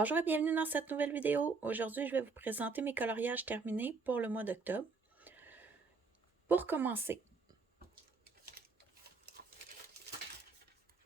Bonjour et bienvenue dans cette nouvelle vidéo. Aujourd'hui, je vais vous présenter mes coloriages terminés pour le mois d'octobre. Pour commencer,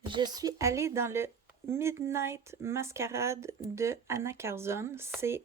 je suis allée dans le Midnight Masquerade de Anna Carzon. C'est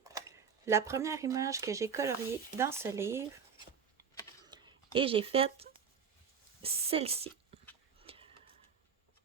la première image que j'ai coloriée dans ce livre et j'ai fait celle-ci.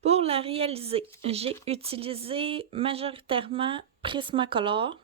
Pour la réaliser, j'ai utilisé majoritairement Prismacolor.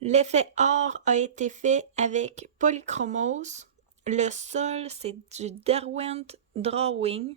L'effet or a été fait avec Polychromos. Le sol, c'est du Derwent Drawing.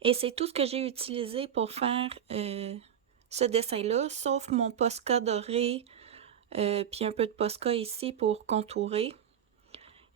Et c'est tout ce que j'ai utilisé pour faire ce dessin-là, sauf mon Posca doré, puis un peu de Posca ici pour contourer.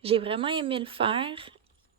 J'ai vraiment aimé le faire.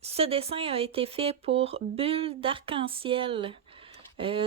Ce dessin a été fait pour Bulle d'arc-en-ciel.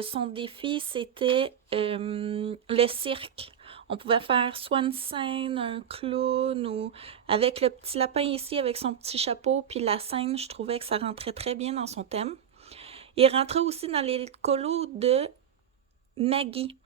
Son défi, c'était le cirque. On pouvait faire soit une scène, un clown, ou avec le petit lapin ici, avec son petit chapeau, puis la scène, je trouvais que ça rentrait très bien dans son thème. Il rentrait aussi dans les colos de Maggie.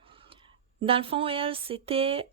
Dans le fond, elle, c'était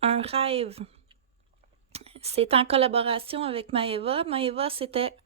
un rêve. C'est en collaboration avec Maeva. Maeva, c'était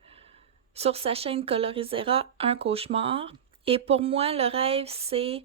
sur sa chaîne Colorisera un cauchemar. Et pour moi, le rêve, c'est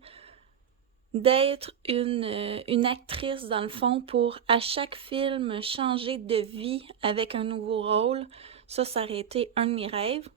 d'être une actrice, dans le fond, pour à chaque film changer de vie avec un nouveau rôle. Ça aurait été un de mes rêves.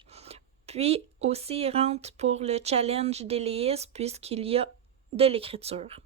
Puis aussi, il rentre pour le challenge d'Éléis puisqu'il y a de l'écriture.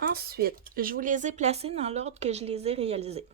Ensuite, je vous les ai placés dans l'ordre que je les ai réalisés.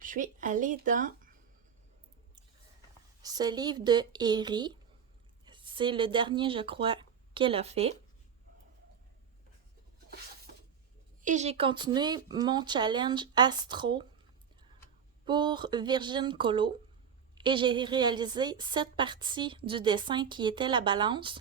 Je suis allée dans ce livre de Eri. C'est le dernier, je crois, qu'elle a fait. Et j'ai continué mon challenge Astro pour Virgin Colo. Et j'ai réalisé cette partie du dessin qui était la balance.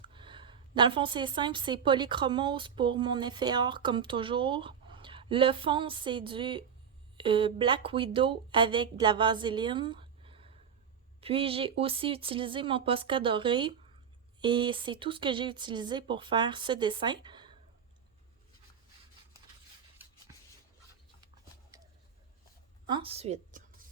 Dans le fond, c'est simple, c'est Polychromos pour mon effet or comme toujours. Le fond, c'est du Black Widow avec de la vaseline. Puis j'ai aussi utilisé mon Posca doré. Et c'est tout ce que j'ai utilisé pour faire ce dessin. Ensuite,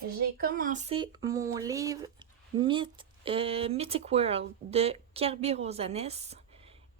j'ai commencé mon livre Mythic World de Kirby Rosanes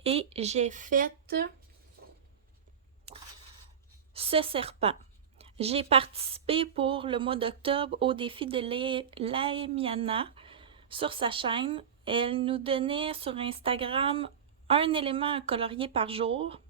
et j'ai fait ce serpent. J'ai participé pour le mois d'octobre au défi de Laemiana sur sa chaîne. Elle nous donnait sur Instagram un élément à colorier par jour.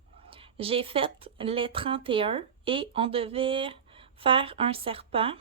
J'ai fait les 31 et on devait faire un serpent.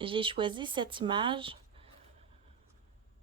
J'ai choisi cette image.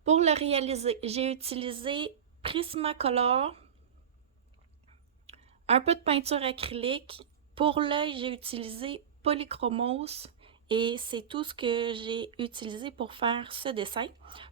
Pour le réaliser, j'ai utilisé Prismacolor, un peu de peinture acrylique. Pour l'œil, j'ai utilisé Polychromos et c'est tout ce que j'ai utilisé pour faire ce dessin.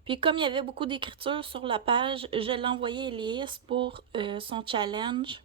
Puis comme il y avait beaucoup d'écriture sur la page, je l'ai envoyé à Elias pour son challenge.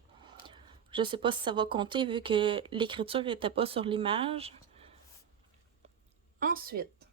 Je sais pas si ça va compter vu que l'écriture n'était pas sur l'image. Ensuite,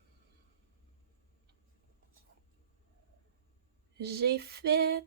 j'ai fait...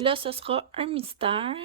Là, ce sera un mystère.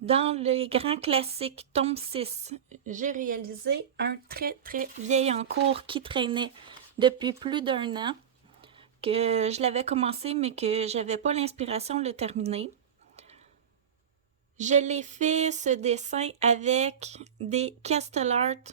Dans le grand classique tome 6, j'ai réalisé un très très vieil en cours qui traînait depuis plus d'un an, que je l'avais commencé mais que j'avais pas l'inspiration de le terminer. Je l'ai fait ce dessin avec des Castle Art,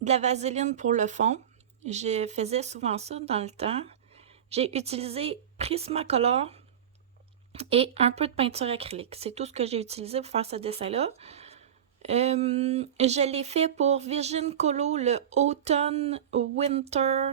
de la vaseline pour le fond. Je faisais souvent ça dans le temps. J'ai utilisé Prismacolor et un peu de peinture acrylique. C'est tout ce que j'ai utilisé pour faire ce dessin-là. Je l'ai fait pour Virgin Colo, le Autumn Winter.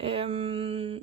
Il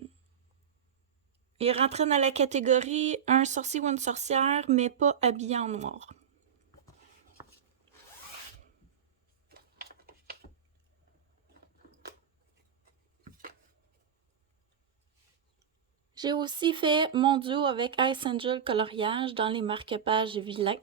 rentrait dans la catégorie un sorcier ou une sorcière, mais pas habillé en noir. J'ai aussi fait mon duo avec Ice Angel Coloriage dans les marque-pages vilains.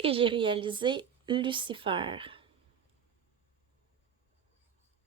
Et j'ai réalisé Lucifer.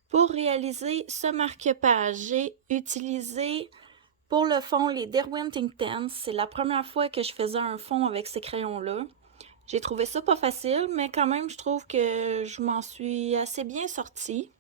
Pour réaliser ce marque-page, j'ai utilisé pour le fond les Derwent Inktense. C'est la première fois que je faisais un fond avec ces crayons-là. J'ai trouvé ça pas facile, mais quand même, je trouve que je m'en suis assez bien sortie.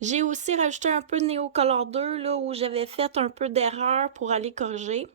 J'ai aussi rajouté un peu de Neo Color 2, là, où j'avais fait un peu d'erreur pour aller corriger.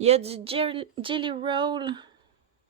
Il y a du Jelly Roll,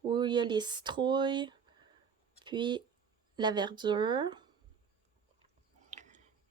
où il y a les citrouilles, puis la verdure.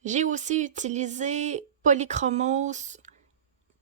J'ai aussi utilisé Polychromos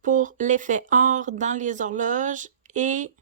pour l'effet or dans les horloges et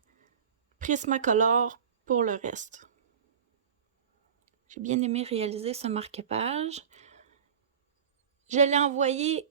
Prismacolor pour le reste. J'ai bien aimé réaliser ce marque-page. Je l'ai envoyé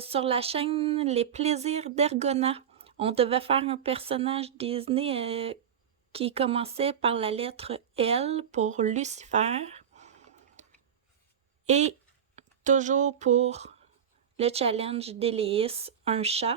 sur la chaîne Les Plaisirs d'Ergona. On devait faire un personnage Disney qui commençait par la lettre L pour Lucifer. Et toujours pour le challenge d'Éléis, un chat.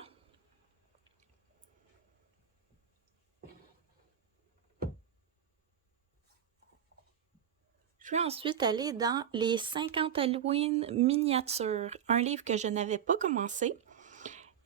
Je vais ensuite aller dans les 50 Halloween miniatures, un livre que je n'avais pas commencé.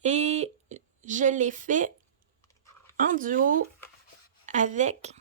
Et je l'ai fait en duo avec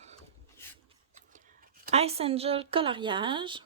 Ice Angel Coloriage.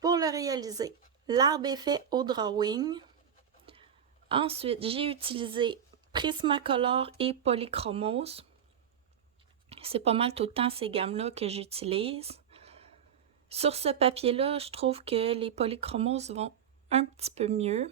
Pour le réaliser, l'arbre est fait au drawing. Ensuite, j'ai utilisé Prismacolor et Polychromos. C'est pas mal tout le temps ces gammes-là que j'utilise. Sur ce papier-là, je trouve que les Polychromos vont un petit peu mieux.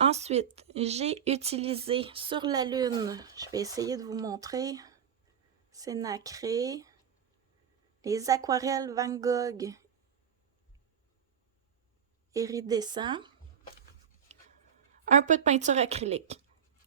Ensuite, j'ai utilisé sur la lune, je vais essayer de vous montrer, c'est nacré, les aquarelles Van Gogh iridescent, un peu de peinture acrylique.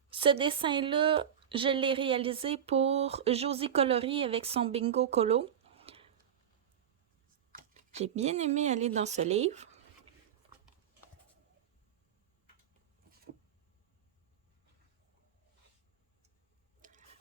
Ce dessin-là, je l'ai réalisé pour Josie Coloris avec son Bingo Colo. J'ai bien aimé aller dans ce livre.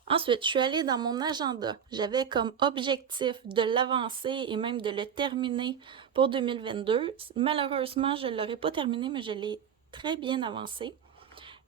Ensuite, je suis allée dans mon agenda. J'avais comme objectif de l'avancer et même de le terminer pour 2022. Malheureusement, je ne l'aurai pas terminé, mais je l'ai très bien avancé.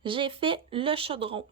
J'ai fait le chaudron.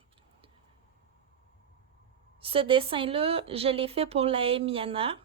Ce dessin-là, je l'ai fait pour la Emiana.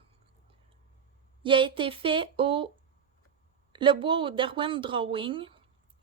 Il a été fait le bois au Derwent Drawing.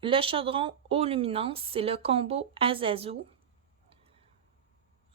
Le chaudron aux luminances, c'est le combo Azazu.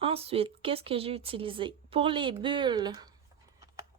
Ensuite, qu'est-ce que j'ai utilisé? Pour les bulles,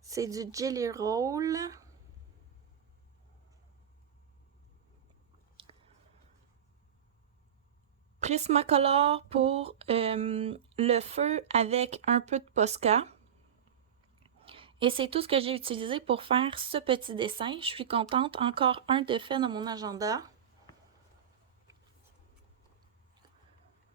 c'est du Jelly Roll. Prismacolor pour le feu avec un peu de Posca. Et c'est tout ce que j'ai utilisé pour faire ce petit dessin. Je suis contente. Encore un de fait dans mon agenda.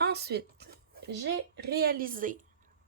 Ensuite, j'ai réalisé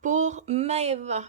pour Maeva,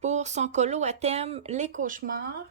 pour son colo à thème Les Cauchemars.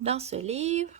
Dans ce livre,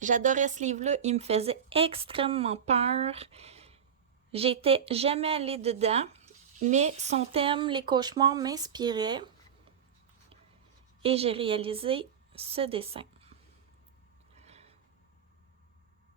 j'adorais ce livre-là. Il me faisait extrêmement peur. J'étais jamais allée dedans, mais son thème, les cauchemars, m'inspirait. Et j'ai réalisé ce dessin.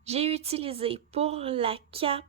J'ai utilisé pour la cape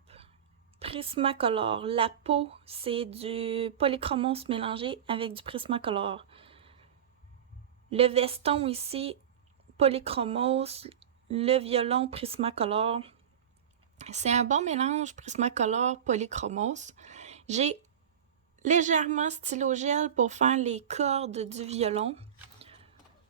Prismacolor. La peau, c'est du Polychromos mélangé avec du Prismacolor. Le veston ici, Polychromos. Le violon, Prismacolor. C'est un bon mélange Prismacolor, Polychromos. J'ai légèrement stylo gel pour faire les cordes du violon.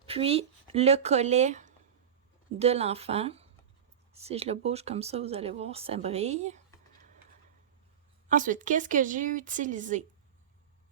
Puis le collet de l'enfant. Si je le bouge comme ça, vous allez voir, ça brille. Ensuite, qu'est-ce que j'ai utilisé?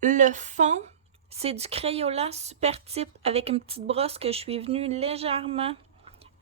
Le fond, c'est du Crayola Super Type avec une petite brosse que je suis venue légèrement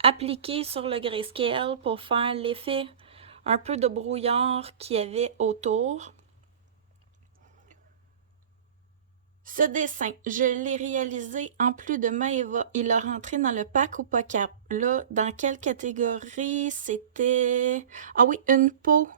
appliquer sur le grayscale pour faire l'effet un peu de brouillard qu'il y avait autour. Ce dessin, je l'ai réalisé en plus de Maeva. Il a rentré dans le pack ou pas cap. Là, dans quelle catégorie? C'était... Ah oui, une peau.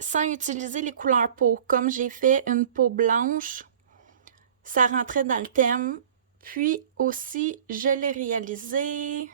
Sans utiliser les couleurs peau. Comme j'ai fait une peau blanche, ça rentrait dans le thème. Puis aussi, je l'ai réalisé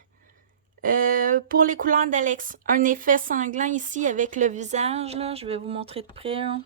pour les couleurs d'Alex. Un effet sanglant ici avec le visage. Là. Je vais vous montrer de près. Là.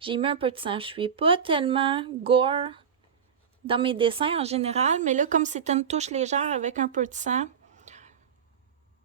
J'ai mis un peu de sang. Je suis pas tellement gore dans mes dessins en général, mais là, comme c'est une touche légère avec un peu de sang,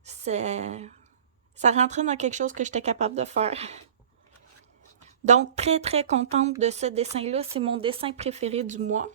ça rentrait dans quelque chose que j'étais capable de faire. Donc, très, très contente de ce dessin-là. C'est mon dessin préféré du mois.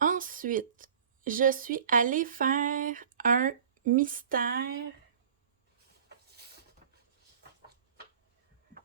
Ensuite, je suis allée faire un mystère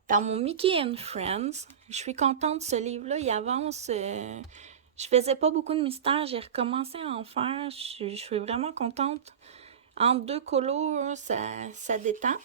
dans mon Mickey and Friends. Je suis contente, ce livre-là, il avance. Je faisais pas beaucoup de mystères, j'ai recommencé à en faire. Je suis vraiment contente. Entre deux colos, ça détend.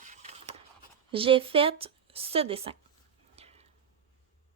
J'ai fait ce dessin.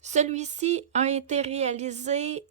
Celui-ci a été réalisé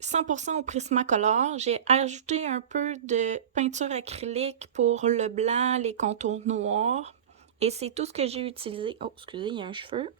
100% au Prismacolor. J'ai ajouté un peu de peinture acrylique pour le blanc, les contours noirs. Et c'est tout ce que j'ai utilisé. Oh, excusez, il y a un cheveu.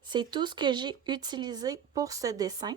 C'est tout ce que j'ai utilisé pour ce dessin.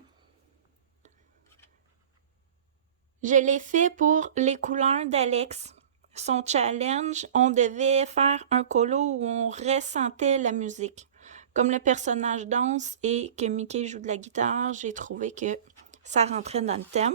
Je l'ai fait pour les couleurs d'Alex. Son challenge, on devait faire un colo où on ressentait la musique. Comme le personnage danse et que Mickey joue de la guitare, j'ai trouvé que ça rentrait dans le thème.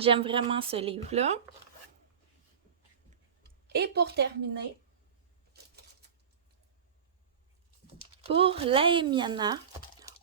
J'aime vraiment ce livre-là. Et pour terminer, pour l'Aemiana,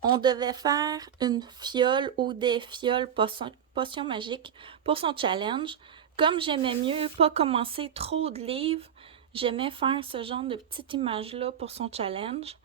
on devait faire une fiole ou des fioles potion magique pour son challenge. Comme j'aimais mieux pas commencer trop de livres, j'aimais faire ce genre de petite image-là pour son challenge.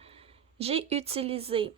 J'ai utilisé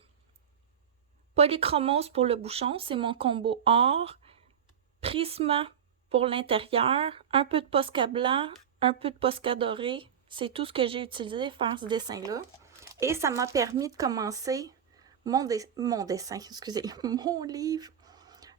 Polychromos pour le bouchon, c'est mon combo or, Prisma pour l'intérieur, un peu de Posca blanc, un peu de Posca doré. C'est tout ce que j'ai utilisé pour faire ce dessin-là. Et ça m'a permis de commencer mon dessin, excusez, mon livre,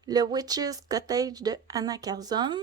le Witch's Cottage de Anna Curzon.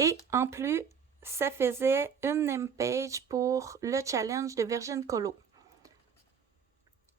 Et en plus, ça faisait une name page pour le challenge de Virgin Colo.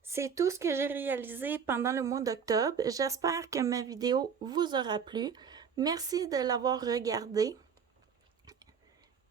C'est tout ce que j'ai réalisé pendant le mois d'octobre. J'espère que ma vidéo vous aura plu. Merci de l'avoir regardée.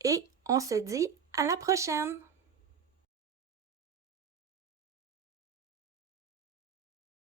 Et on se dit à la prochaine!